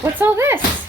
What's all this?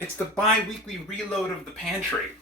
It's the bi-weekly reload of the pantry.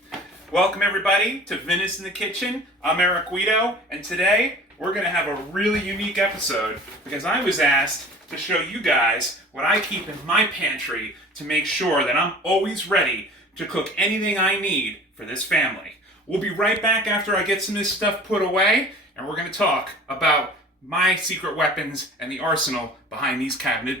Welcome everybody to Vinous in the Kitchen. I'm Eric Guido, and today we're going to have a really unique episode because I was asked to show you guys what I keep in my pantry to make sure that I'm always ready to cook anything I need for this family. We'll be right back after I get some of this stuff put away, and we're going to talk about my secret weapons and the arsenal behind these cabinet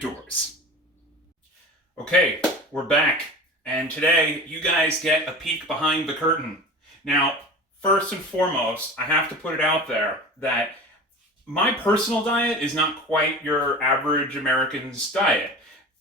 doors. Okay, we're back, and today you guys get a peek behind the curtain. Now, first and foremost, I have to put it out there that my personal diet is not quite your average American's diet.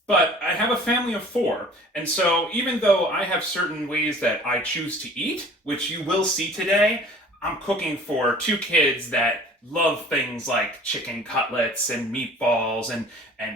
But I have a family of 4, and so even though I have certain ways that I choose to eat, which you will see today, I'm cooking for 2 kids that love things like chicken cutlets and meatballs and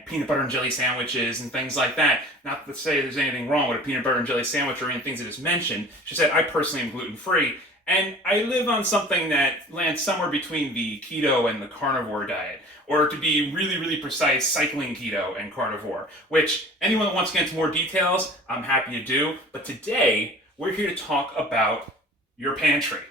peanut butter and jelly sandwiches and things like that. Not to say there's anything wrong with a peanut butter and jelly sandwich or any things that is mentioned. She said I personally am gluten-free, and I live on something that lands somewhere between the keto and the carnivore diet. Or to be really, really precise, cycling keto and carnivore, which anyone that wants to get into more details, I'm happy to do. But today, we're here to talk about your pantry.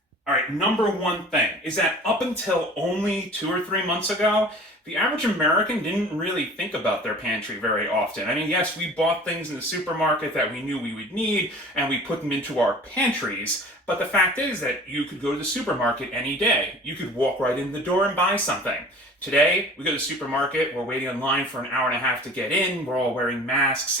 All right, number one thing is that up until only 2 or 3 months ago, the average American didn't really think about their pantry very often. I mean, yes, we bought things in the supermarket that we knew we would need, and we put them into our pantries. But the fact is that you could go to the supermarket any day. You could walk right in the door and buy something. Today, we go to the supermarket, we're waiting in line for an hour and a half to get in, we're all wearing masks,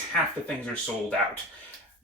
half the things are sold out.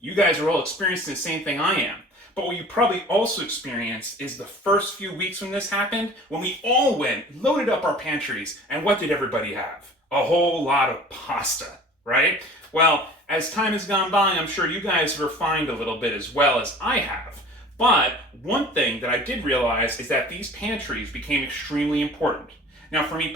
You guys are all experiencing the same thing I am. But what you probably also experienced is the first few weeks when this happened, when we all went, loaded up our pantries, and what did everybody have? A whole lot of pasta, right? Well, as time has gone by, I'm sure you guys have refined a little bit as well as I have. But one thing that I did realize is that these pantries became extremely important. Now, for me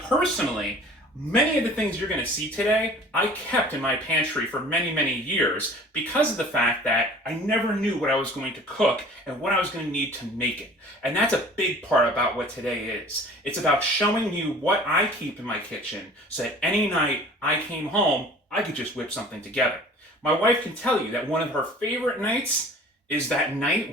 personally, many of the things you're going to see today, I kept in my pantry for many, many years because of the fact that I never knew what I was going to cook and what I was going to need to make it. And that's a big part about what today is. It's about showing you what I keep in my kitchen so that any night I came home, I could just whip something together. My wife can tell you that one of her favorite nights is that night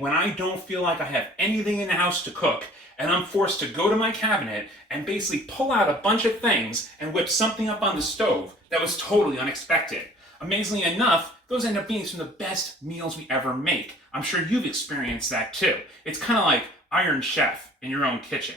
when I don't feel like I have anything in the house to cook, and I'm forced to go to my cabinet and basically pull out a bunch of things and whip something up on the stove that was totally unexpected. Amazingly enough, those end up being some of the best meals we ever make. I'm sure you've experienced that too. It's kind of like Iron Chef in your own kitchen.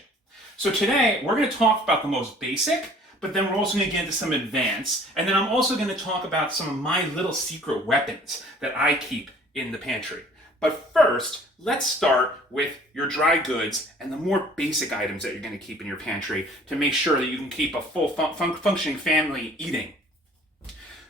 So today, we're going to talk about the most basic, but then we're also going to get into some advanced, and then I'm also going to talk about some of my little secret weapons that I keep in the pantry. But first, let's start with your dry goods and the more basic items that you're going to keep in your pantry to make sure that you can keep a full functioning family eating.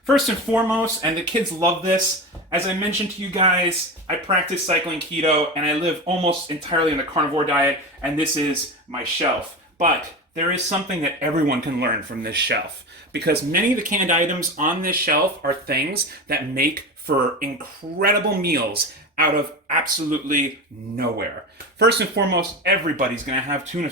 First and foremost, and the kids love this, as I mentioned to you guys, I practice cycling keto and I live almost entirely on the carnivore diet, and this is my shelf. But there is something that everyone can learn from this shelf, because many of the canned items on this shelf are things that make for incredible meals out of absolutely nowhere. First and foremost, everybody's going to have tuna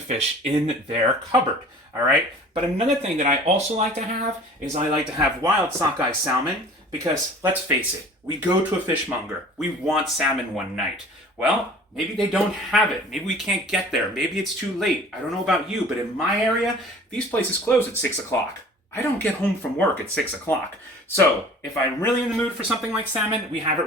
fish in their cupboard, all right? But another thing that I also like to have is I like to have wild Sockeye salmon, because let's face it, we go to a fishmonger, we want salmon one night. Well, maybe they don't have it. Maybe we can't get there. Maybe it's too late. I don't know about you, but in my area, these places close at 6 o'clock. I don't get home from work at 6 o'clock. So, if I'm really in the mood for something like salmon, we have it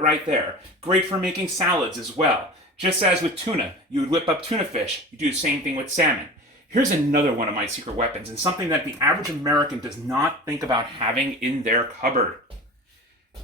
right there. Great for making salads as well. Just as with tuna, you would whip up tuna fish. You do the same thing with salmon. Here's another one of my secret weapons, and something that the average American does not think about having in their cupboard.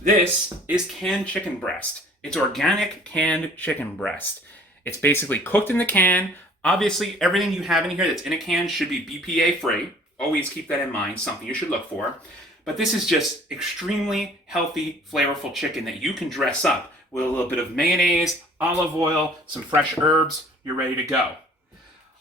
This is canned chicken breast. It's organic canned chicken breast. It's basically cooked in the can. Obviously, everything you have in here that's in a can should be BPA free. Always keep that in mind, something you should look for. But this is just extremely healthy, flavorful chicken that you can dress up with a little bit of mayonnaise, olive oil, some fresh herbs. You're ready to go.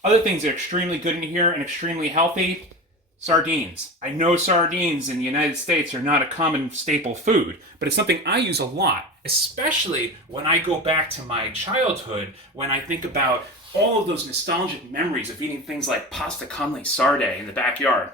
Other things that are extremely good in here and extremely healthy, sardines. I know sardines in the United States are not a common staple food, but it's something I use a lot, especially when I go back to my childhood, when I think about all of those nostalgic memories of eating things like pasta con sarde in the backyard.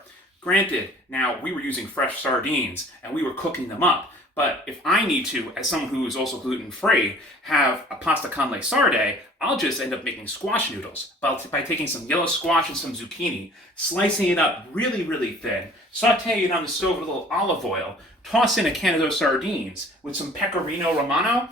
Granted, now we were using fresh sardines and we were cooking them up. But if I need to, as someone who is also gluten-free, have a pasta con le sarde, I'll just end up making squash noodles by taking some yellow squash and some zucchini, slicing it up really, really thin, saute it on the stove with a little olive oil, toss in a can of those sardines with some pecorino romano.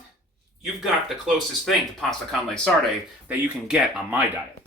You've got the closest thing to pasta con le sarde that you can get on my diet.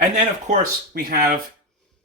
And then, of course, we have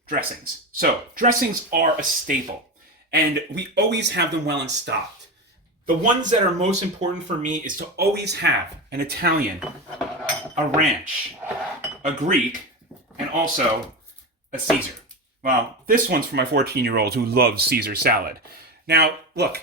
dressings. So, dressings are a staple. And we always have them well in stock. The ones that are most important for me is to always have an Italian, a ranch, a Greek, and also a Caesar. Well, this one's for my 14-year-old who loves Caesar salad. Now, look,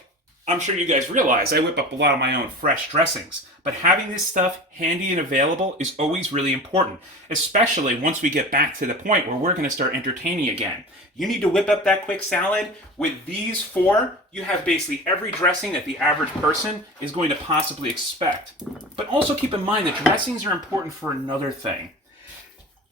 I'm sure you guys realize I whip up a lot of my own fresh dressings, but having this stuff handy and available is always really important, especially once we get back to the point where we're going to start entertaining again. You need to whip up that quick salad. With these 4, you have basically every dressing that the average person is going to possibly expect. But also keep in mind that dressings are important for another thing.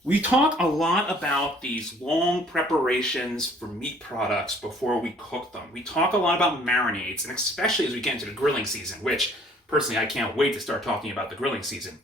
We talk a lot about these long preparations for meat products before we cook them. We talk a lot about marinades, and especially as we get into the grilling season, which, personally, I can't wait to start talking about the grilling season.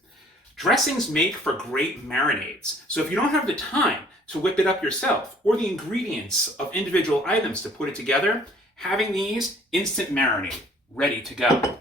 Dressings make for great marinades. So if you don't have the time to whip it up yourself, or the ingredients of individual items to put it together, having these instant marinade ready to go.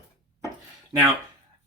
Now,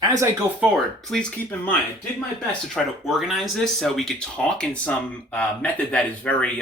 as I go forward, please keep in mind, I did my best to try to organize this so we could talk in some method that is very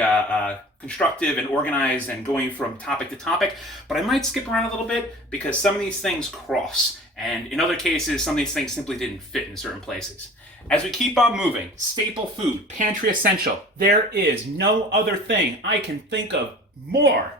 constructive and organized and going from topic to topic, but I might skip around a little bit because some of these things cross, and in other cases, some of these things simply didn't fit in certain places. As we keep on moving, staple food, pantry essential, there is no other thing I can think of more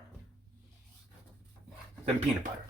than peanut butter.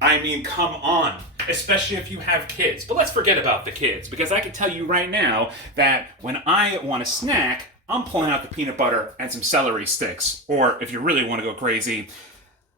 I mean, come on, especially if you have kids. But let's forget about the kids, because I can tell you right now that when I want a snack, I'm pulling out the peanut butter and some celery sticks. Or if you really want to go crazy,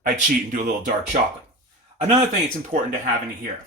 I cheat and do a little dark chocolate. Another thing it's important to have in here,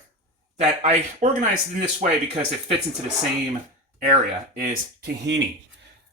that I organized it in this way because it fits into the same area, is tahini.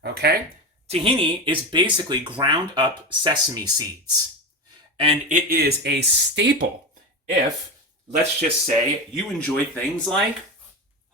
Okay? Tahini is basically ground up sesame seeds. And it is a staple if, let's just say, you enjoy things like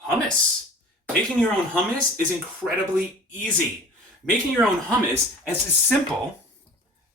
hummus. Making your own hummus is incredibly easy. Making your own hummus is as simple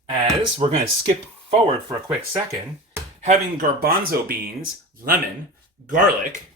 as, we're going to skip forward for a quick second, having garbanzo beans, lemon, garlic,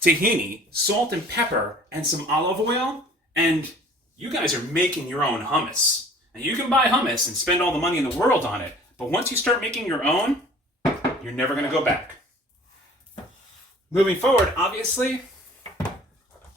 tahini, salt and pepper, and some olive oil, and you guys are making your own hummus. And you can buy hummus and spend all the money in the world on it, but once you start making your own, you're never going to go back. Moving forward, obviously,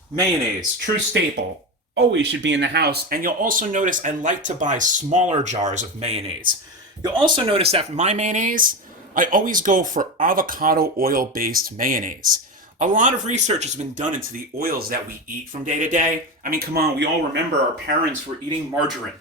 mayonnaise, true staple, always should be in the house, and you'll also notice I like to buy smaller jars of mayonnaise. You'll also notice that for my mayonnaise, I always go for avocado oil-based mayonnaise. A lot of research has been done into the oils that we eat from day to day. I mean, come on, we all remember our parents were eating margarine.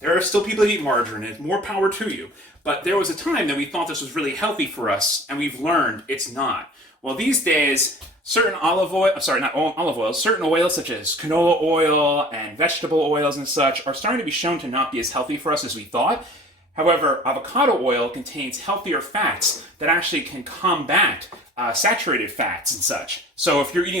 There are still people that eat margarine, and more power to you. But there was a time that we thought this was really healthy for us, and we've learned it's not. Well, these days, certain certain oils such as canola oil and vegetable oils and such are starting to be shown to not be as healthy for us as we thought. However, avocado oil contains healthier fats that actually can combat saturated fats and such. So if you're eating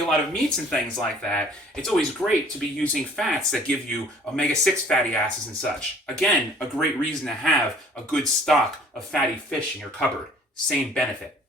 a lot of meats and things like that, it's always great to be using fats that give you omega-6 fatty acids and such. Again, a great reason to have a good stock of fatty fish in your cupboard. Same benefit.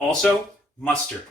Also, mustard.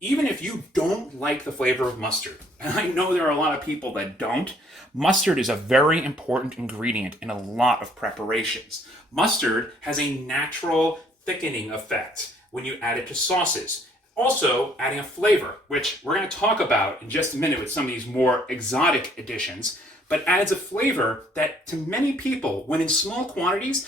Even if you don't like the flavor of mustard, and I know there are a lot of people that don't, mustard is a very important ingredient in a lot of preparations. Mustard has a natural thickening effect when you add it to sauces. Also, adding a flavor, which we're going to talk about in just a minute with some of these more exotic additions, but adds a flavor that to many people, when in small quantities,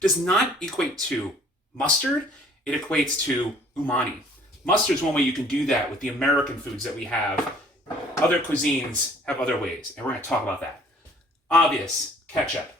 does not equate to mustard, it equates to umami. Mustard is one way you can do that with the American foods that we have. Other cuisines have other ways, and we're going to talk about that. Obvious, ketchup.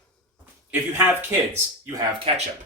If you have kids, you have ketchup.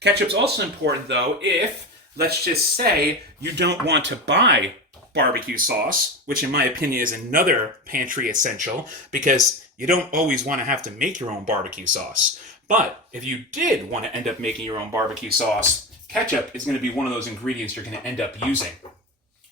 Ketchup's also important, though, if, let's just say, you don't want to buy barbecue sauce, which in my opinion is another pantry essential because you don't always want to have to make your own barbecue sauce. But if you did want to end up making your own barbecue sauce, ketchup is going to be one of those ingredients you're going to end up using.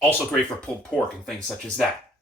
Also great for pulled pork and things such as that.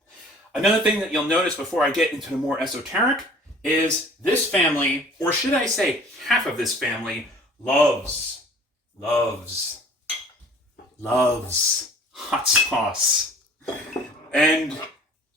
Another thing that you'll notice before I get into the more esoteric is this family, or should I say half of this family, loves hot sauce. And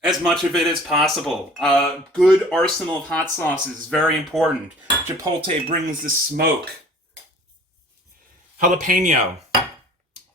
as much of it as possible. A good arsenal of hot sauce is very important. Chipotle brings the smoke. Jalapeno.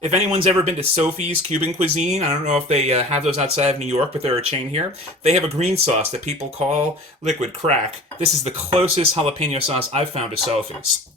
If anyone's ever been to Sophie's Cuban Cuisine, I don't know if they have those outside of New York, but they're a chain here. They have a green sauce that people call liquid crack. This is the closest jalapeno sauce I've found to Sophie's.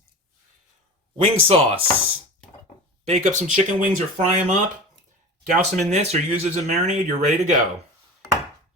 Wing sauce. Bake up some chicken wings or fry them up. Douse them in this or use it as a marinade. You're ready to go.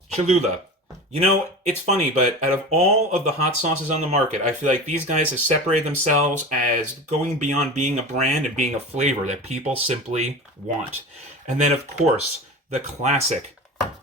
Cholula. You know, it's funny, but out of all of the hot sauces on the market, I feel like these guys have separated themselves as going beyond being a brand and being a flavor that people simply want. And then, of course, the classic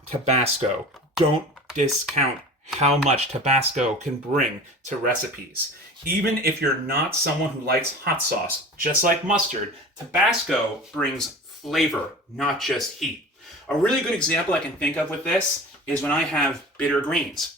Tabasco. Don't discount how much Tabasco can bring to recipes. Even if you're not someone who likes hot sauce, just like mustard, Tabasco brings flavor, not just heat. A really good example I can think of with this is when I have bitter greens.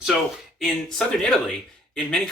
So in southern Italy, in many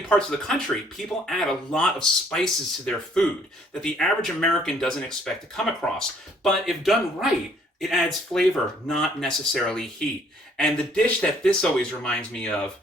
parts of the country, people add a lot of spices to their food that the average American doesn't expect to come across. But if done right, it adds flavor, not necessarily heat. And the dish that this always reminds me of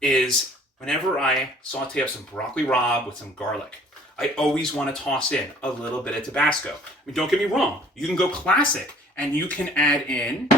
is whenever I saute up some broccoli rabe with some garlic, I always want to toss in a little bit of Tabasco. I mean, don't get me wrong, you can go classic and you can add in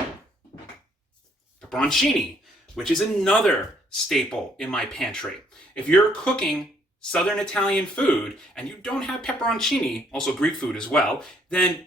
pepperoncini, which is another staple in my pantry. If you're cooking Southern Italian food and you don't have pepperoncini, also Greek food as well, then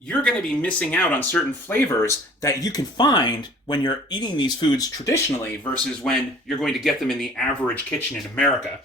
you're going to be missing out on certain flavors that you can find when you're eating these foods traditionally versus when you're going to get them in the average kitchen in America.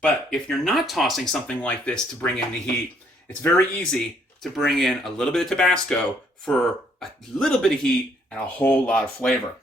But if you're not tossing something like this to bring in the heat, it's very easy to bring in a little bit of Tabasco for a little bit of heat and a whole lot of flavor.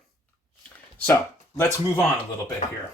So let's move on a little bit here.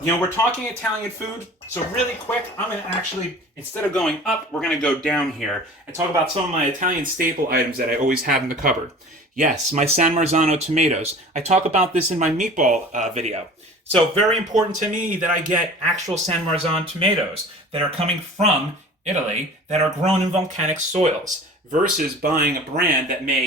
You know, we're talking Italian food, so really quick, I'm going to actually, instead of going up, we're going to go down here and talk about some of my Italian staple items that I always have in the cupboard. Yes, my San Marzano tomatoes. I talk about this in my meatball video. So very important to me that I get actual San Marzano tomatoes that are coming from Italy that are grown in volcanic soils versus buying a brand that may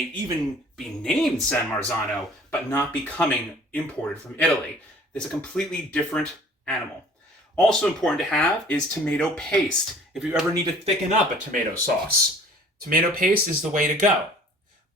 even be named San Marzano but not be coming imported from Italy. It's a completely different animal. Also important to have is tomato paste if you ever need to thicken up a tomato sauce. Tomato paste is the way to go.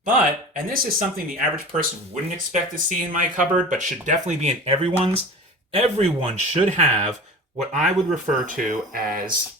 But, and this is something the average person wouldn't expect to see in my cupboard, but should definitely be in everyone's, everyone should have what I would refer to as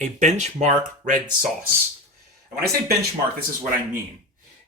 a benchmark red sauce. And when I say benchmark, this is what I mean.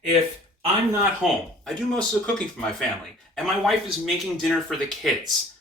If I'm not home, I do most of the cooking for my family, and my wife is making dinner for the kids,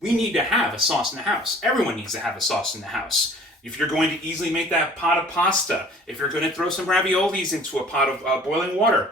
we need to have a sauce in the house. Everyone needs to have a sauce in the house. If you're going to easily make that pot of pasta, if you're going to throw some raviolis into a pot of boiling water,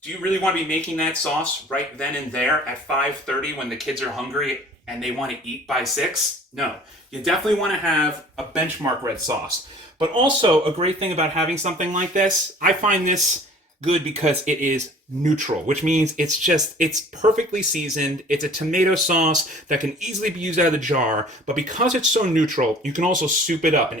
do you really want to be making that sauce right then and there at 5:30 when the kids are hungry and they want to eat by 6? No. You definitely want to have a benchmark red sauce. But also, a great thing about having something like this, I find this good because it is neutral, which means it's perfectly seasoned. It's a tomato sauce that can easily be used out of the jar, but because it's so neutral, you can also soup it up in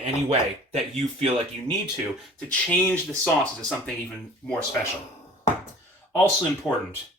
any way that you feel like you need to change the sauce into something even more special. Also important,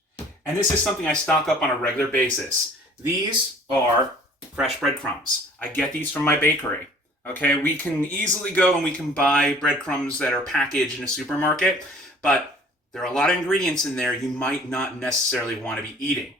and this is something I stock up on a regular basis, these are fresh breadcrumbs. I get these from my bakery. Okay, we can easily go and we can buy breadcrumbs that are packaged in a supermarket, but there are a lot of ingredients in there you might not necessarily want to be eating.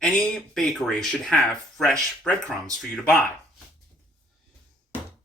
Any bakery should have fresh breadcrumbs for you to buy.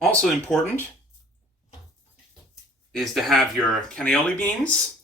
Also important is to have your cannellini beans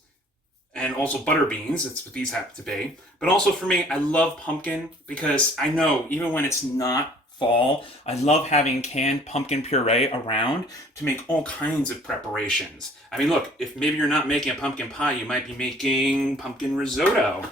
and also butter beans. That's what these happen to be. But also for me, I love pumpkin because I know even when it's not fall, I love having canned pumpkin puree around to make all kinds of preparations. I mean, look, if maybe you're not making a pumpkin pie, you might be making pumpkin risotto.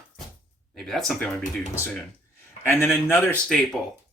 Maybe that's something I'm going to be doing soon. And then another staple,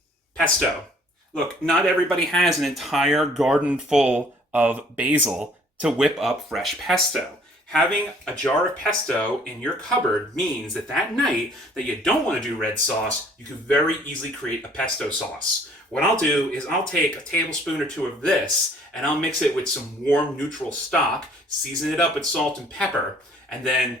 pesto. Look, not everybody has an entire garden full of basil to whip up fresh pesto. Having a jar of pesto in your cupboard means that that night that you don't want to do red sauce, you can very easily create a pesto sauce. What I'll do is I'll take a tablespoon or two of this and I'll mix it with some warm neutral stock, season it up with salt and pepper, and then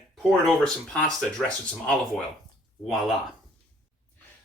pour it over some pasta dressed with some olive oil. Voila.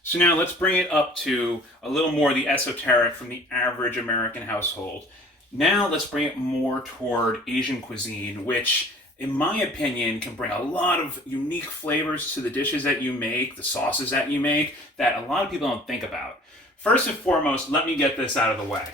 So now let's bring it up to a little more of the esoteric from the average American household. Now let's bring it more toward Asian cuisine, which in my opinion can bring a lot of unique flavors to the dishes that you make, the sauces that you make, that a lot of people don't think about. First and foremost, let me get this out of the way.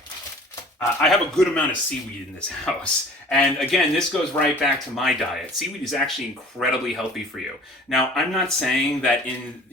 I have a good amount of seaweed in this house. And again, this goes right back to my diet. Seaweed is actually incredibly healthy for you. Now, I'm not saying that in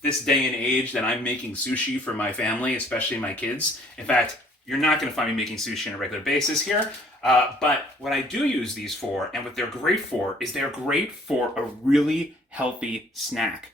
this day and age that I'm making sushi for my family, especially my kids. In fact, you're not going to find me making sushi on a regular basis here. But what I do use these for, and what they're great for, is they're great for a really healthy snack.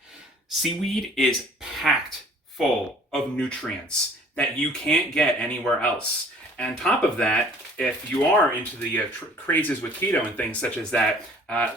Seaweed is packed full of nutrients that you can't get anywhere else. And on top of that, if you are into the crazes with keto and things such as that,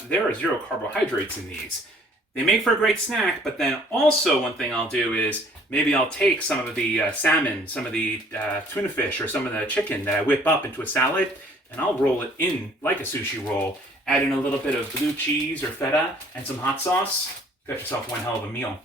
there are 0 carbohydrates in these. They make for a great snack, but then also one thing I'll do is maybe I'll take some of the salmon, some of the tuna fish, or some of the chicken that I whip up into a salad, and I'll roll it in like a sushi roll, add in a little bit of blue cheese or feta and some hot sauce. Got yourself one hell of a meal.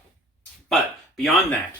But beyond that,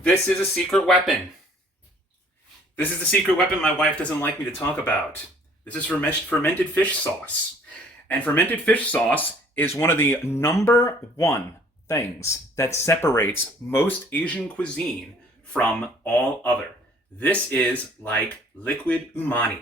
this is a secret weapon. This is the secret weapon my wife doesn't like me to talk about. This is fermented fish sauce. And fermented fish sauce is one of the #1 things that separates most Asian cuisine from all other. This is like liquid umami.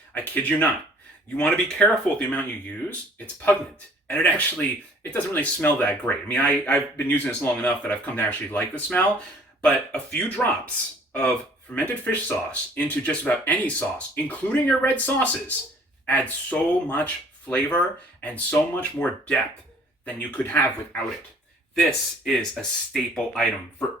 I kid you not. You want to be careful with the amount you use. It's pungent. And it doesn't really smell that great. I mean, I've been using this long enough that I've come to actually like the smell. But a few drops of fermented fish sauce into just about any sauce, including your red sauces, adds so much flavor and so much more depth than you could have without it. This is a staple item for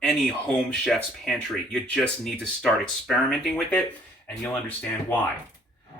any home chef's pantry. You just need to start experimenting with it, and you'll understand why.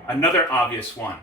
Another obvious one,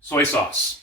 soy sauce.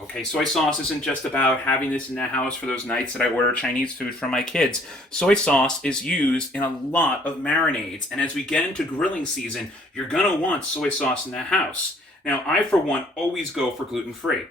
Okay, soy sauce isn't just about having this in the house for those nights that I order Chinese food from my kids. Soy sauce is used in a lot of marinades, and as we get into grilling season, you're gonna want soy sauce in the house. Now, I, for one, always go for gluten-free.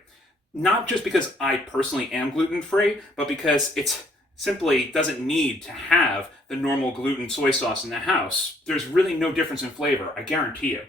Not just because I personally am gluten-free, but because it simply doesn't need to have the normal gluten soy sauce in the house. There's really no difference in flavor, I guarantee you.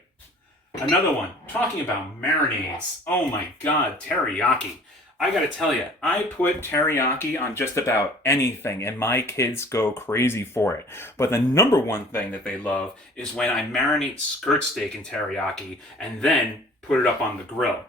Another one, talking about marinades. Oh my God, teriyaki. I gotta tell you, I put teriyaki on just about anything, and my kids go crazy for it. But the #1 thing that they love is when I marinate skirt steak in teriyaki and then put it up on the grill.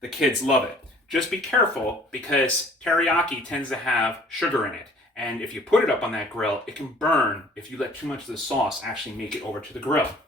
The kids love it. Just be careful, because teriyaki tends to have sugar in it. And if you put it up on that grill, it can burn if you let too much of the sauce actually make it over to the grill.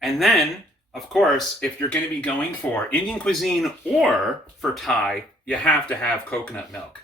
And then, of course, if you're going to be going for Indian cuisine or for Thai, you have to have coconut milk.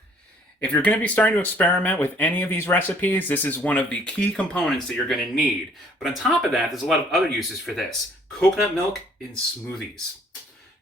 If you're going to be starting to experiment with any of these recipes, this is one of the key components that you're going to need. But on top of that, there's a lot of other uses for this. Coconut milk in smoothies.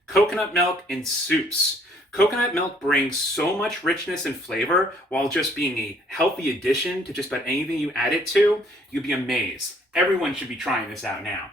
Coconut milk in soups. Coconut milk brings so much richness and flavor while just being a healthy addition to just about anything you add it to. You'll be amazed. Everyone should be trying this out now.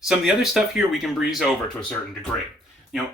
Some of the other stuff here we can breeze over to a certain degree.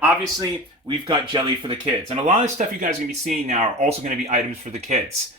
Obviously, we've got jelly for the kids. And a lot of the stuff you guys are going to be seeing now are also going to be items for the kids.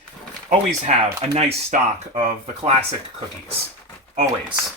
Always have a nice stock of the classic cookies. Always.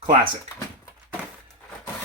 Classic.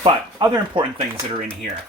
But other important things that are in here.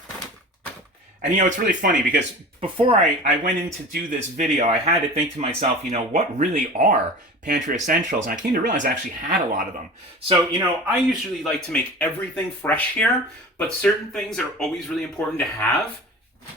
And it's really funny because before I went in to do this video, I had to think to myself, what really are pantry essentials? And I came to realize I actually had a lot of them. So, I usually like to make everything fresh here, but certain things that are always really important to have,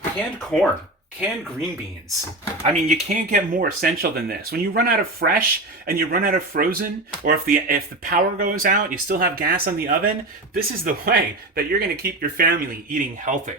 canned corn. canned green beans. I mean, you can't get more essential than this. When you run out of fresh and you run out of frozen, or if the power goes out, you still have gas on the oven, this is the way that you're going to keep your family eating healthy.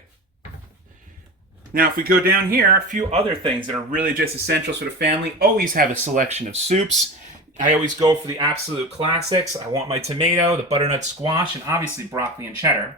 Now, if we go down here, a few other things that are really just essentials for the family. Always have a selection of soups. I always go for the absolute classics. I want my tomato, the butternut squash, and obviously broccoli and cheddar.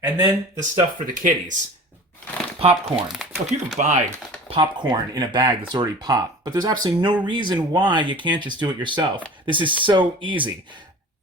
And then the stuff for the kiddies. Popcorn. Look, you can buy popcorn in a bag that's already popped, but there's absolutely no reason why you can't just do it yourself. This is so easy.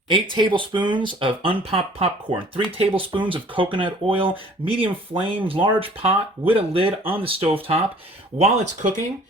8 tablespoons of unpopped popcorn, 3 tablespoons of coconut oil, medium flame, large pot with a lid on the stovetop. While it's cooking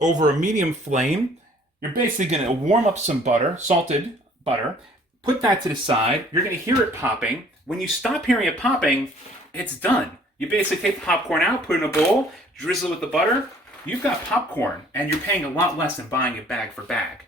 over a medium flame, you're basically going to warm up some butter, salted butter, put that to the side. You're going to hear it popping. When you stop hearing it popping, it's done. You basically take the popcorn out, put it in a bowl, drizzle it with the butter. You've got popcorn, and you're paying a lot less than buying it bag for bag.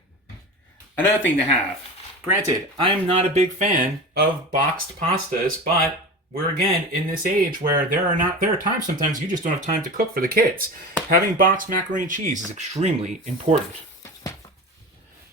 Another thing to have. Granted, I am not a big fan of boxed pastas, but we're again in this age where there are times sometimes you just don't have time to cook for the kids. Having boxed macaroni and cheese is extremely important.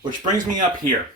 Which brings me up here.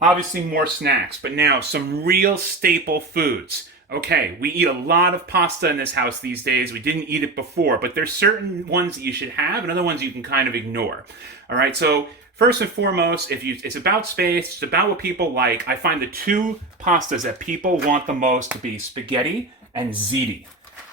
Obviously more snacks, but now some real staple foods. Okay, we eat a lot of pasta in this house these days. We didn't eat it before, but there's certain ones that you should have and other ones you can kind of ignore. All right, so first and foremost, it's about space, it's about what people like. I find the 2 pastas that people want the most to be spaghetti and ziti.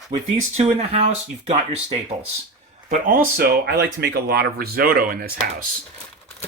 With these 2 in the house, you've got your staples. But also, I like to make a lot of risotto in this house.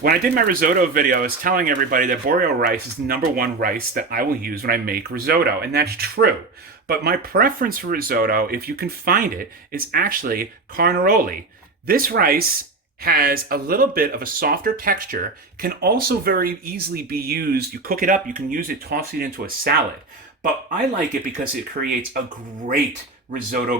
When I did my risotto video, I was telling everybody that borio rice is the #1 rice that I will use when I make risotto, and that's true. But my preference for risotto, if you can find it, is actually carnaroli. This rice has a little bit of a softer texture, can also very easily be used. You cook it up, you can use it, toss it into a salad. But I like it because it creates a great risotto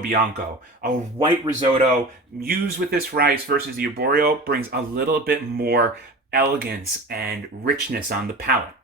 bianco. A white risotto used with this rice versus the arborio brings a little bit more elegance and richness on the palate.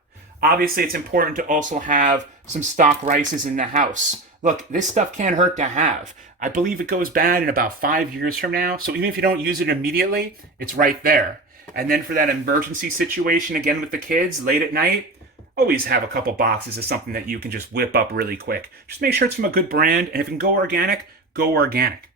Obviously, it's important to also have some stock rices in the house. Look, this stuff can't hurt to have. I believe it goes bad in about 5 years from now, so even if you don't use it immediately, it's right there. And then for that emergency situation, again with the kids, late at night, always have a couple boxes of something that you can just whip up really quick. Just make sure it's from a good brand, and if it can go organic, go organic.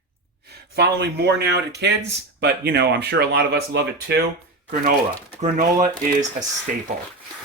Following more now to kids, but I'm sure a lot of us love it too, granola. Granola is a staple.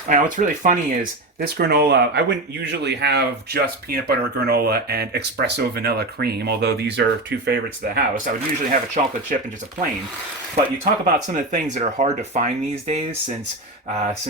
Now, what's really funny is this granola, I wouldn't usually have just peanut butter granola and espresso vanilla cream, although these are 2 favorites of the house. I would usually have a chocolate chip and just a plain. But you talk about some of the things that are hard to find these days since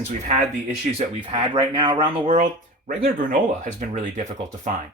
we've had the issues that we've had right now around the world. Regular granola has been really difficult to find.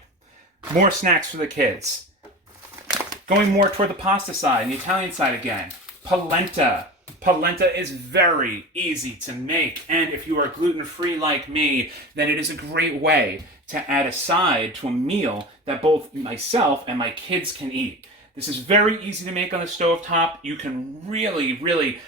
More snacks for the kids. Going more toward the pasta side and the Italian side again. Polenta. Polenta is very easy to make, and if you are gluten-free like me, then it is a great way to add a side to a meal that both myself and my kids can eat. This is very easy to make on the stovetop. You can really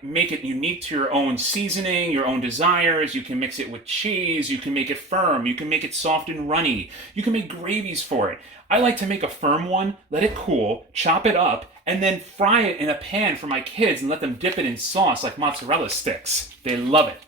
make it unique to your own seasoning, your own desires. You can mix it with cheese. You can make it firm. You can make it soft and runny. You can make gravies for it. I like to make a firm one, let it cool, chop it up, and then fry it in a pan for my kids and let them dip it in sauce like mozzarella sticks. They love it.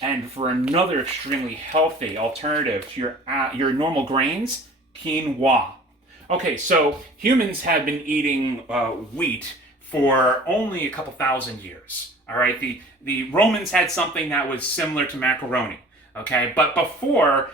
And for another extremely healthy alternative to your normal grains, quinoa. Okay, so humans have been eating wheat for only a couple thousand years. All right, the Romans had something that was similar to macaroni. Okay, but before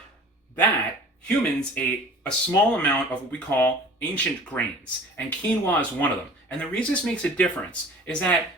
that, humans ate a small amount of what we call ancient grains, and quinoa is one of them. And the reason this makes a difference is that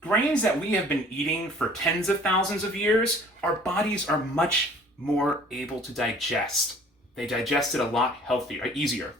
grains that we have been eating for tens of thousands of years, our bodies are much more able to digest. They digest it a lot healthier, easier.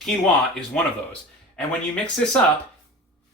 Quinoa is one of those. And when you mix this up,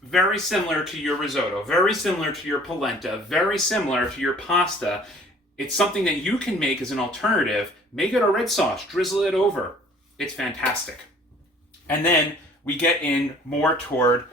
very similar to your risotto, very similar to your polenta, very similar to your pasta, it's something that you can make as an alternative. Make it a red sauce, drizzle it over. It's fantastic. And then we get in more toward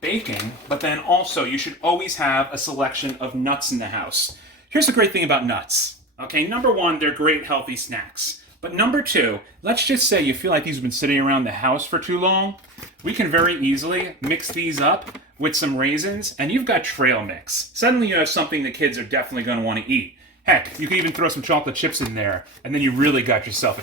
baking, but then also you should always have a selection of nuts in the house. Here's the great thing about nuts. Okay, number one, they're great healthy snacks. But number two, let's just say you feel like these have been sitting around the house for too long. We can very easily mix these up with some raisins, and you've got trail mix. Suddenly you have something the kids are definitely going to want to eat. Heck, you can even throw some chocolate chips in there, and then you really got yourself a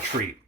treat.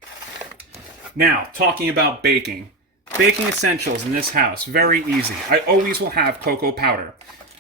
Now, talking about baking. Baking essentials in this house, very easy. I always will have cocoa powder.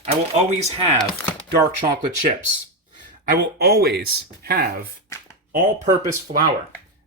I will always have dark chocolate chips. I will always have all-purpose flour.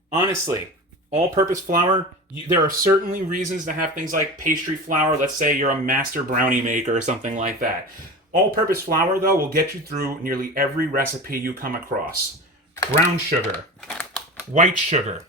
Honestly, all-purpose flour, there are certainly reasons to have things like pastry flour. Let's say you're a master brownie maker or something like that. All-purpose flour, though, will get you through nearly every recipe you come across. Brown sugar, white sugar,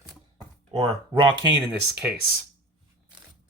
or raw cane in this case.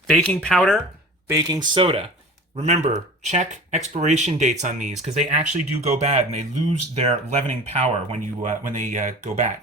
Baking powder, baking soda. Remember, check expiration dates on these because they actually do go bad and they lose their leavening power when they go bad.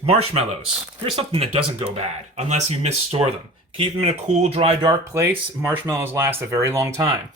Marshmallows. Here's something that doesn't go bad unless you mis-store them. Keep them in a cool, dry, dark place. Marshmallows last a very long time.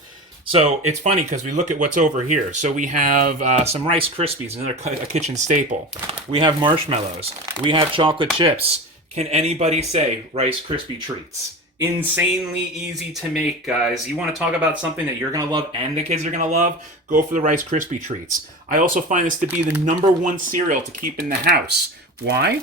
So it's funny because we look at what's over here. So we have some Rice Krispies, another a kitchen staple. We have marshmallows. We have chocolate chips. Can anybody say Rice Krispie treats? Insanely easy to make, guys. You want to talk about something that you're going to love and the kids are going to love? Go for the Rice Krispie treats. I also find this to be the #1 cereal to keep in the house. Why?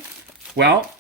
Well,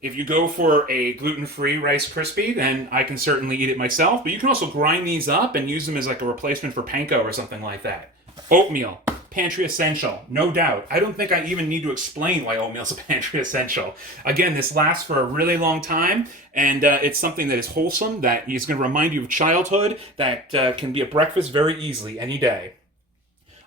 if you go for a gluten-free Rice Krispie, then I can certainly eat it myself, but you can also grind these up and use them as like a replacement for panko or something like that. Oatmeal. Pantry essential, no doubt. I don't think I even need to explain why oatmeal's a pantry essential. Again, this lasts for a really long time, and it's something that is wholesome, that is going to remind you of childhood, that can be a breakfast very easily, any day.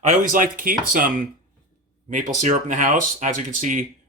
I always like to keep some maple syrup in the house. As you can see,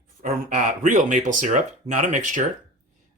real maple syrup, not a mixture.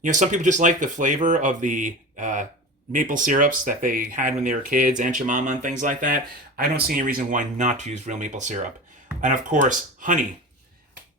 You know, some people just like the flavor of the maple syrups that they had when they were kids, Aunt Jemima and things like that. I don't see any reason why not to use real maple syrup. And of course, honey.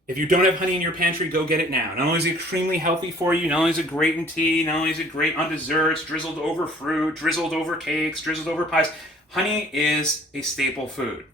If you don't have honey in your pantry, go get it now. Not only is it extremely healthy for you, not only is it great in tea, not only is it great on desserts, drizzled over fruit, drizzled over cakes, drizzled over pies. Honey is a staple food.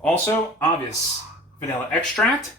Also, obvious, vanilla extract.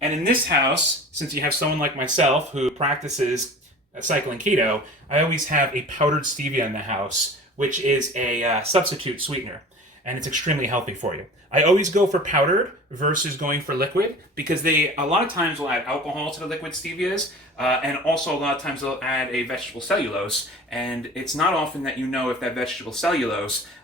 And in this house, since you have someone like myself who practices cycling keto, I always have a powdered stevia in the house, which is a substitute sweetener, and it's extremely healthy for you. I always go for powdered versus going for liquid because they a lot of times will add alcohol to the liquid stevias, and also a lot of times they'll add a vegetable cellulose, and it's not often that you know if that vegetable cellulose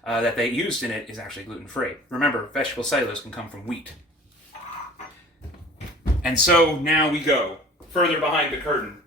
that they used in it is actually gluten-free. Remember, vegetable cellulose can come from wheat. And so now we go further behind the curtain.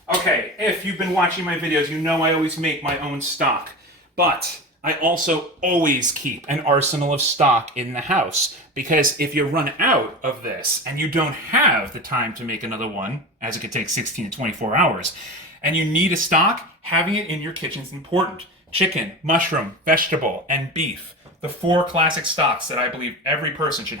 Okay, if you've been watching my videos, you know I always make my own stock. But I also always keep an arsenal of stock in the house. Because if you run out of this and you don't have the time to make another one, as it could take 16 to 24 hours, and you need a stock, having it in your kitchen is important. Chicken, mushroom, vegetable, and beef. The 4 classic stocks that I believe every person should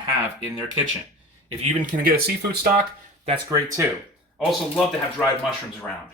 have in their kitchen. If you even can get a seafood stock, that's great too. Also love to have dried mushrooms around.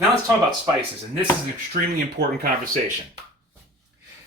Now let's talk about spices, and this is an extremely important conversation.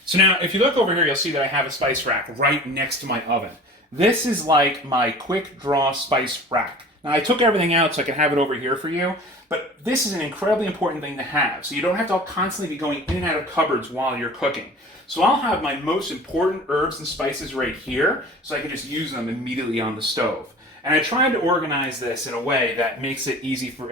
So now, if you look over here, you'll see that I have a spice rack right next to my oven. This is like my quick draw spice rack. Now I took everything out so I can have it over here for you, but this is an incredibly important thing to have, so you don't have to constantly be going in and out of cupboards while you're cooking. So I'll have my most important herbs and spices right here, so I can just use them immediately on the stove. And I tried to organize this in a way that makes it easy for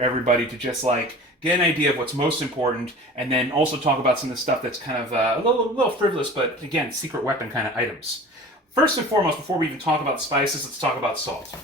everybody to just like get an idea of what's most important, and then also talk about some of the stuff that's kind of a little frivolous, but again, secret weapon kind of items. First and foremost, before we even talk about spices, let's talk about salt.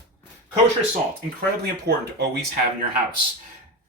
Kosher salt, incredibly important to always have in your house.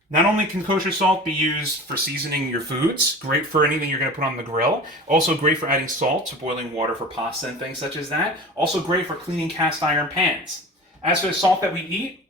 Not only can kosher salt be used for seasoning your foods, great for anything you're going to put on the grill, also great for adding salt to boiling water for pasta and things such as that, also great for cleaning cast iron pans. As for the salt that we eat,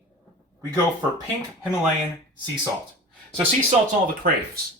we go for pink Himalayan sea salt. So sea salt's all the craves.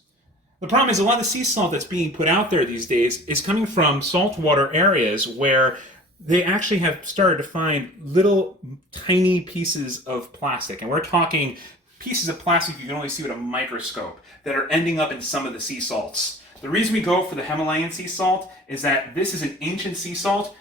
The problem is a lot of the sea salt that's being put out there these days is coming from saltwater areas where they actually have started to find little tiny pieces of plastic. And we're talking pieces of plastic you can only see with a microscope that are ending up in some of the sea salts. The reason we go for the Himalayan sea salt is that this is an ancient sea salt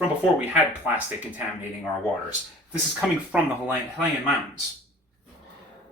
from before we had plastic contaminating our waters. This is coming from the Himalayan mountains.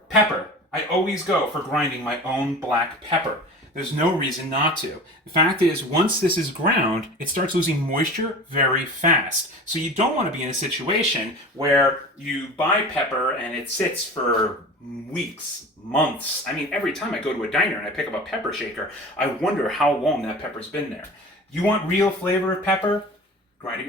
Pepper. I always go for grinding my own black pepper. There's no reason not to. The fact is, once this is ground, it starts losing moisture very fast. So you don't want to be in a situation where you buy pepper and it sits for weeks, months. I mean, every time I go to a diner and I pick up a pepper shaker, I wonder how long that pepper's been there. You want real flavor of pepper? Grind it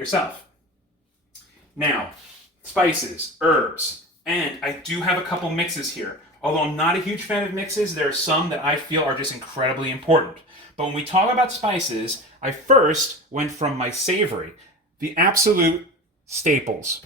yourself. Now, spices, herbs, and I do have a couple mixes here. Although I'm not a huge fan of mixes, there are some that I feel are just incredibly important. But when we talk about spices, I first went from my savory, the absolute staples.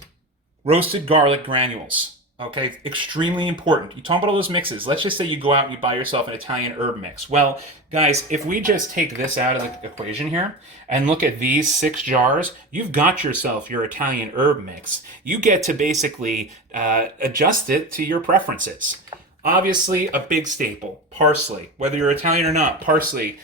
Roasted garlic granules. Okay, extremely important. You talk about all those mixes. Let's just say you go out and you buy yourself an Italian herb mix. Well, guys, if we just take this out of the equation here and look at these 6 jars, you've got yourself your Italian herb mix. You get to basically adjust it to your preferences. Obviously, a big staple, parsley. Whether you're Italian or not, parsley,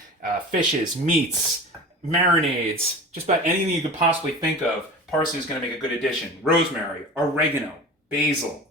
fishes, meats, marinades, just about anything you could possibly think of, parsley is going to make a good addition. Rosemary, oregano, basil,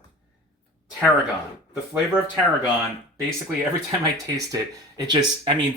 tarragon. The flavor of tarragon, basically every time I taste it,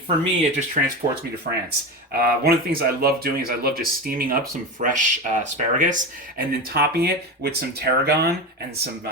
for me, it just transports me to France. One of the things I love doing is I love just steaming up some fresh asparagus and then topping it with some tarragon and some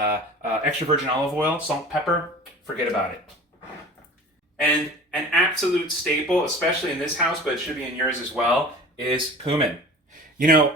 extra virgin olive oil, salt, pepper. Forget about it. And an absolute staple, especially in this house, but it should be in yours as well, is cumin. You know,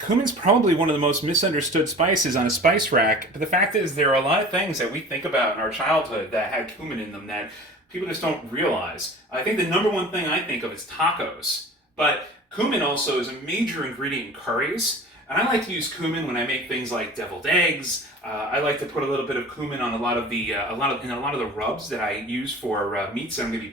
cumin's probably one of the most misunderstood spices on a spice rack, but the fact is there are a lot of things that we think about in our childhood that had cumin in them that people just don't realize. I think the number one thing I think of is tacos, but cumin also is a major ingredient in curries, and I like to use cumin when I make things like deviled eggs. I like to put a little bit of cumin on a lot of the rubs that I use for meats that I'm going to be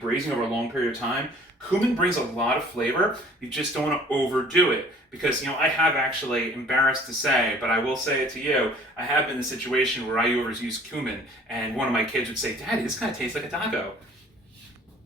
braising over a long period of time. Cumin brings a lot of flavor. You just don't want to overdo it. Because, I have actually, embarrassed to say, but I will say it to you, I have been in a situation where I overuse cumin, and one of my kids would say, "Daddy, this kind of tastes like a taco."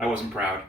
I wasn't proud.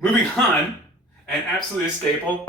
Moving on, an absolute staple,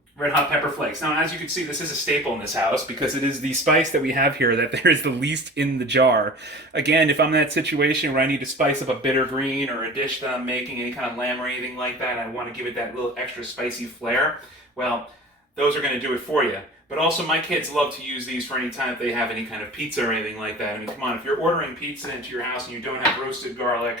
red hot pepper flakes. Now, as you can see, this is a staple in this house because it is the spice that we have here that there is the least in the jar. Again, if I'm in that situation where I need to spice up a bitter green or a dish that I'm making, any kind of lamb or anything like that, and I want to give it that little extra spicy flair, well, those are going to do it for you. But also, my kids love to use these for any time if they have any kind of pizza or anything like that. I mean, come on, if you're ordering pizza into your house and you don't have roasted garlic,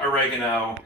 oregano,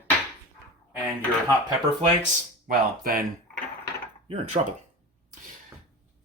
and your hot pepper flakes, well, then you're in trouble.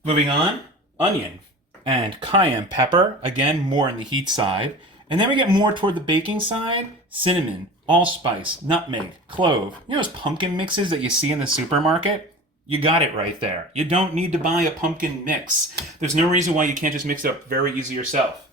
Moving on, onion and cayenne pepper, again, more on the heat side. And then we get more toward the baking side, cinnamon, allspice, nutmeg, clove. You know those pumpkin mixes that you see in the supermarket? You got it right there. You don't need to buy a pumpkin mix. There's no reason why you can't just mix it up very easy yourself.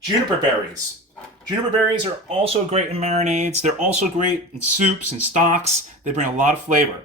Juniper berries. Juniper berries are also great in marinades. They're also great in soups and stocks. They bring a lot of flavor.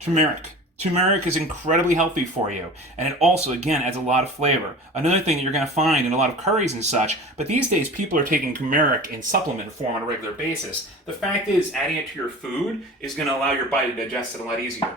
Turmeric. Turmeric is incredibly healthy for you, and it also, again, adds a lot of flavor. Another thing that you're going to find in a lot of curries and such, but these days people are taking turmeric in supplement form on a regular basis. The fact is, adding it to your food is going to allow your body to digest it a lot easier.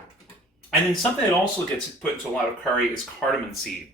And then something that also gets put into a lot of curry is cardamom seed.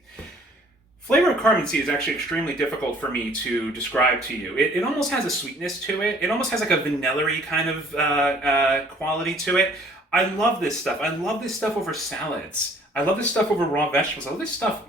Flavor of cardamom seed is actually extremely difficult for me to describe to you. It almost has a sweetness to it. It almost has like a vanilla-y kind of quality to it. I love this stuff. I love this stuff over salads. I love this stuff over raw vegetables. I love this stuff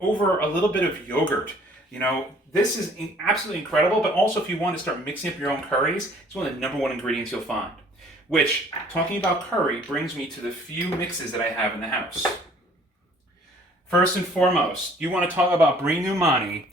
over a little bit of yogurt. This is absolutely incredible, but also if you want to start mixing up your own curries, it's one of the number one ingredients you'll find. Which, talking about curry, brings me to the few mixes that I have in the house. First and foremost, you want to talk about Brie Numani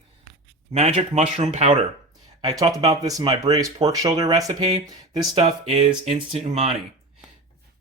magic mushroom powder. I talked about this in my braised pork shoulder recipe. This stuff is instant umami.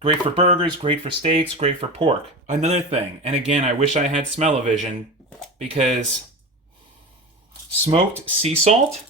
Great for burgers, great for steaks, great for pork. Another thing, and again, I wish I had smell-o-vision, because smoked sea salt,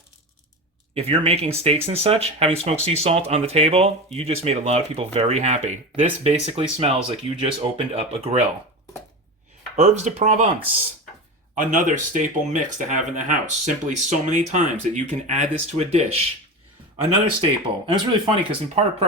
if you're making steaks and such, having smoked sea salt on the table, you just made a lot of people very happy. This basically smells like you just opened up a grill. Herbes de Provence, another staple mix to have in the house. Simply so many times that you can add this to a dish. Another staple, and it was really funny because in part of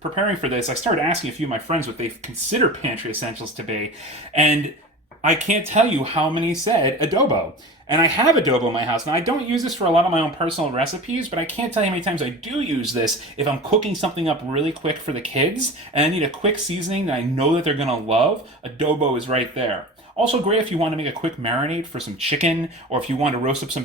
preparing for this, I started asking a few of my friends what they consider pantry essentials to be, and I can't tell you how many said adobo. And I have adobo in my house. Now, I don't use this for a lot of my own personal recipes, but I can't tell you how many times I do use this if I'm cooking something up really quick for the kids and I need a quick seasoning that I know that they're going to love. Adobo is right there. Also great if you want to make a quick marinade for some chicken or if you want to roast up some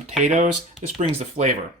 potatoes. This brings the flavor.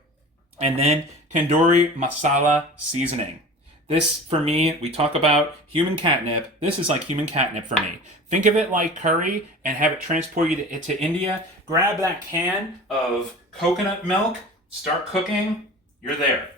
And then tandoori masala seasoning. This, for me, we talk about human catnip. This is like human catnip for me. Think of it like curry and have it transport you to India. Grab that can of coconut milk, start cooking, you're there.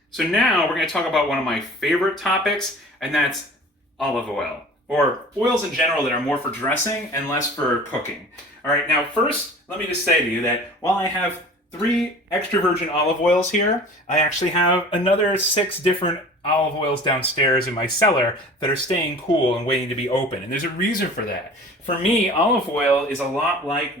So now we're going to talk about one of my favorite topics, and that's olive oil. Or oils in general that are more for dressing and less for cooking. All right, now first, let me just say to you that while I have 3 extra virgin olive oils here, I actually have another 6 different olive oils downstairs in my cellar that are staying cool and waiting to be open. And there's a reason for that. For me, olive oil is a lot like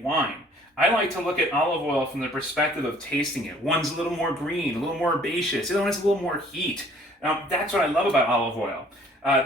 wine. I like to look at olive oil from the perspective of tasting it. One's a little more green, a little more herbaceous, the other one has a little more heat. That's what I love about olive oil.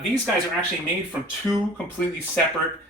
These guys are actually made from 2 completely separate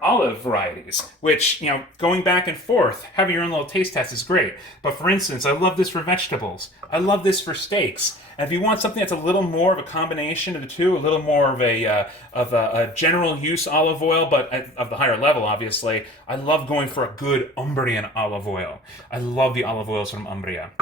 olive varieties, which, you know, going back and forth, having your own little taste test is great. But for instance, I love this for vegetables. I love this for steaks. And if you want something that's a little more of a combination of the 2, a little more of a general use olive oil, but of the higher level, obviously, I love going for a good Umbrian olive oil. I love the olive oils from Umbria.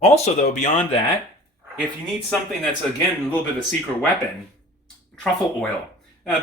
Also, though, beyond that, if you need something that's, again, a little bit of a secret weapon, truffle oil.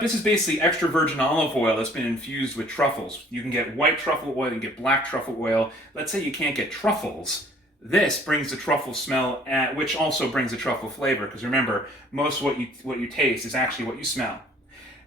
This is basically extra virgin olive oil that's been infused with truffles. You can get white truffle oil, you can get black truffle oil. Let's say you can't get truffles. This brings the truffle smell, which also brings the truffle flavor, because remember, most of what you taste is actually what you smell.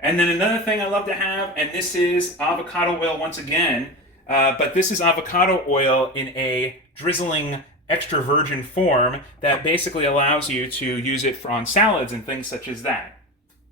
And then another thing I love to have, and this is avocado oil once again, but this is avocado oil in a drizzling extra virgin form that basically allows you to use it on salads and things such as that.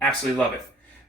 Absolutely love it.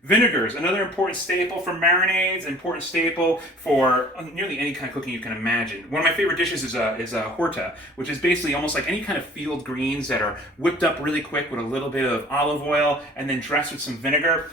Vinegars, another important staple for marinades, important staple for nearly any kind of cooking you can imagine. One of my favorite dishes is horta, which is basically almost like any kind of field greens that are whipped up really quick with a little bit of olive oil and then dressed with some vinegar.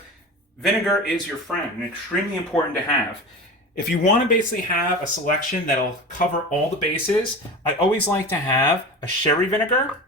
Vinegar is your friend and extremely important to have. If you want to basically have a selection that'll cover all the bases, I always like to have a sherry vinegar,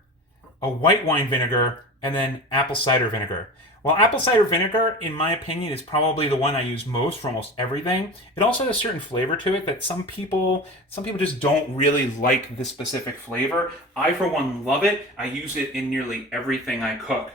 a white wine vinegar, and then apple cider vinegar. Well, apple cider vinegar, in my opinion, is probably the one I use most for almost everything. It also has a certain flavor to it that some people just don't really like this specific flavor. I, for one, love it. I use it in nearly everything I cook.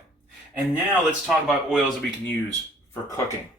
And now let's talk about oils that we can use for cooking.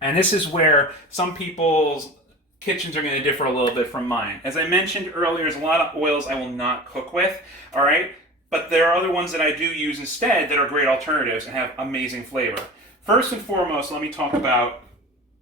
And this is where some people's kitchens are going to differ a little bit from mine. As I mentioned earlier, there's a lot of oils I will not cook with, all right? But there are other ones that I do use instead that are great alternatives and have amazing flavor. First and foremost, let me talk about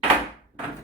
the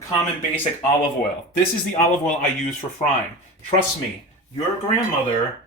common basic olive oil. This is the olive oil I use for frying. Trust me, your grandmother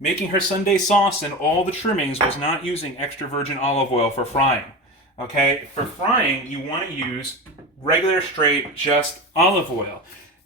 making her Sunday sauce and all the trimmings was not using extra virgin olive oil for frying. Okay? For frying, you want to use regular, straight, just olive oil.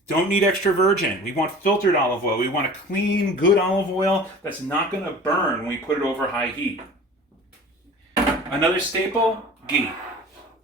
Don't need extra virgin. We want filtered olive oil. We want a clean, good olive oil that's not going to burn when we put it over high heat. Another staple, ghee.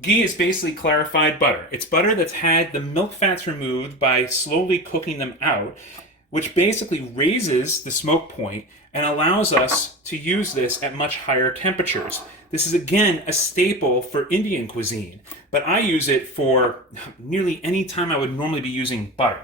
Ghee is basically clarified butter. It's butter that's had the milk fats removed by slowly cooking them out, which basically raises the smoke point and allows us to use this at much higher temperatures. This is, again, a staple for Indian cuisine, but I use it for nearly any time I would normally be using butter.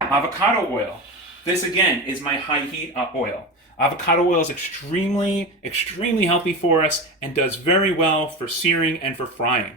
Avocado oil. This, again, is my high heat oil. Avocado oil is extremely, extremely healthy for us and does very well for searing and for frying.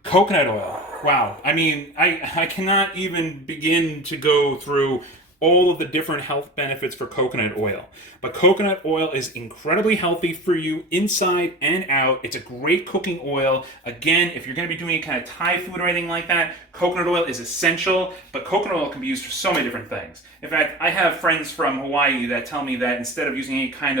Coconut oil. Wow. I mean, I cannot even begin to go through all of the different health benefits for coconut oil. But coconut oil is incredibly healthy for you inside and out. It's a great cooking oil. Again, if you're going to be doing any kind of Thai food or anything like that, coconut oil is essential, but coconut oil can be used for so many different things. In fact, I have friends from Hawaii that tell me that instead of using any kind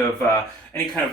of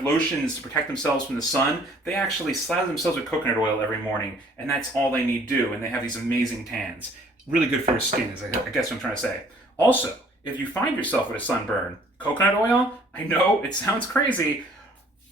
lotions to protect themselves from the sun, they actually slather themselves with coconut oil every morning, and that's all they need to do, and they have these amazing tans. Really good for your skin, is I guess what I'm trying to say. Also, if you find yourself with a sunburn, coconut oil, I know it sounds crazy,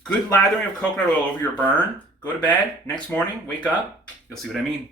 good lathering of coconut oil over your burn, go to bed, next morning, wake up, you'll see what I mean.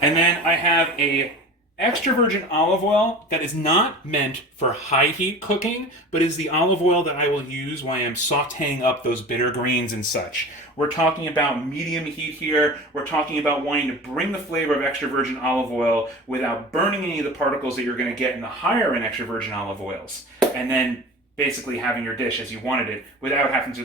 And then I have a extra virgin olive oil that is not meant for high heat cooking, but is the olive oil that I will use while I'm sauteing up those bitter greens and such. We're talking about medium heat here. We're talking about wanting to bring the flavor of extra virgin olive oil without burning any of the particles that you're going to get in the higher end extra virgin olive oils. And then basically having your dish as you wanted it without having to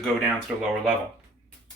go down to the lower level.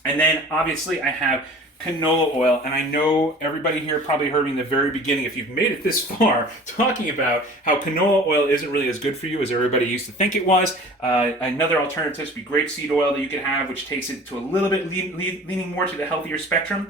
And then obviously I have canola oil, and I know everybody here probably heard me in the very beginning, if you've made it this far, talking about how canola oil isn't really as good for you as everybody used to think it was. Another alternative would be grapeseed oil that you could have, which takes it to a little bit leaning more to the healthier spectrum.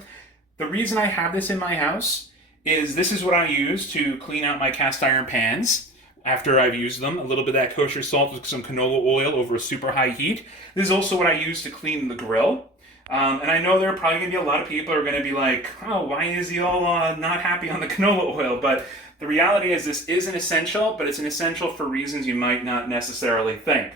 The reason I have this in my house is this is what I use to clean out my cast iron pans after I've used them. A little bit of that kosher salt with some canola oil over a super high heat. This is also what I use to clean the grill. And I know there are probably going to be a lot of people who are going to be like, oh, why is he all not happy on the canola oil? But the reality is this is an essential, but it's an essential for reasons you might not necessarily think.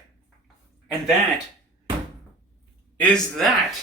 And that is that.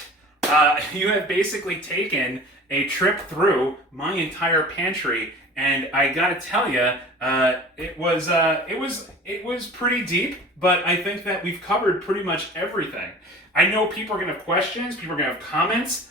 You have basically taken a trip through my entire pantry, and I gotta tell you, it was pretty deep, but I think that we've covered pretty much everything. I know people are going to have questions, people are going to have comments,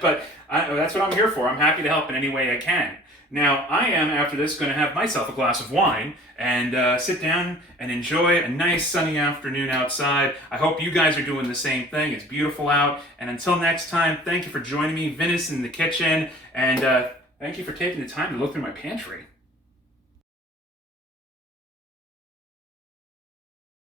but that's what I'm here for. I'm happy to help in any way I can. Now, I am, after this, going to have myself a glass of wine and sit down and enjoy a nice sunny afternoon outside. I hope you guys are doing the same thing. It's beautiful out. And until next time, thank you for joining me, Vinous in the kitchen, and thank you for taking the time to look through my pantry.